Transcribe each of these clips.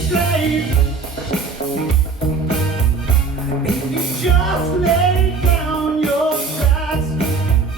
slave. If you just lay down your tracks,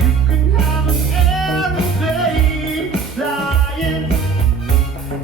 you can have an aeroplane flying.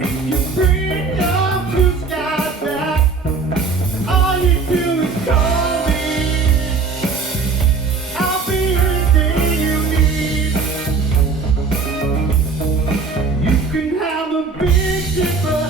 If you bring your blue sky back, all you do is call me. I'll be anything you need. You can have a big dipper.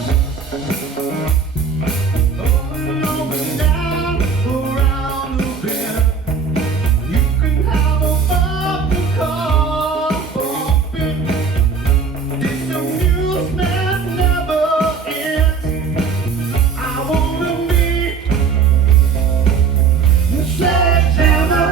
Sledgehammer,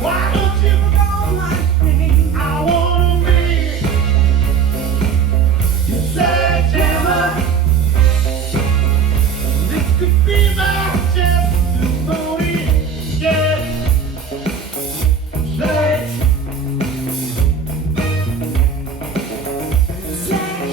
why don't you go like me? I wanna be your sledgehammer. This could be my testimony, yeah.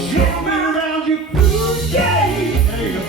Show me around your blue day. There you go.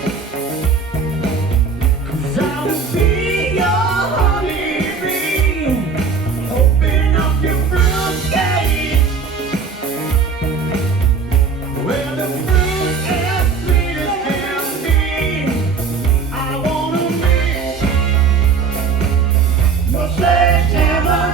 Sledgehammer,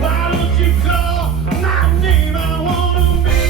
why don't you call my name? I wanna be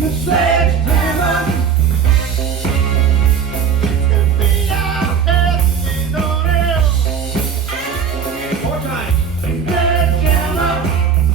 the sledgehammer. This could be our testimony. More time. Sledgehammer,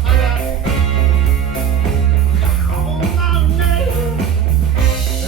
I got call my name.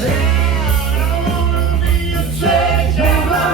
Yeah, I wanna be a sledgehammer.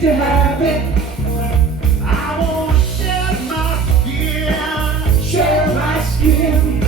To have it, I wanna share my skin.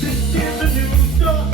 This is the new stuff.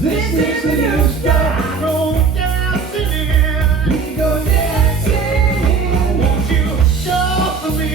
This is the new stuff. I go dancing in. We go dancing in. Won't you shuffle me?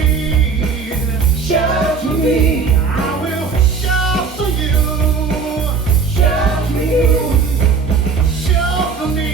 Shuffle me. I will shuffle you. Shuffle you. Shuffle me.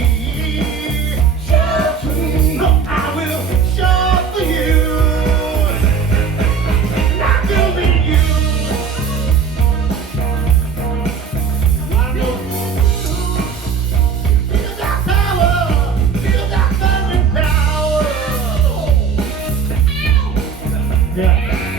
Yeah.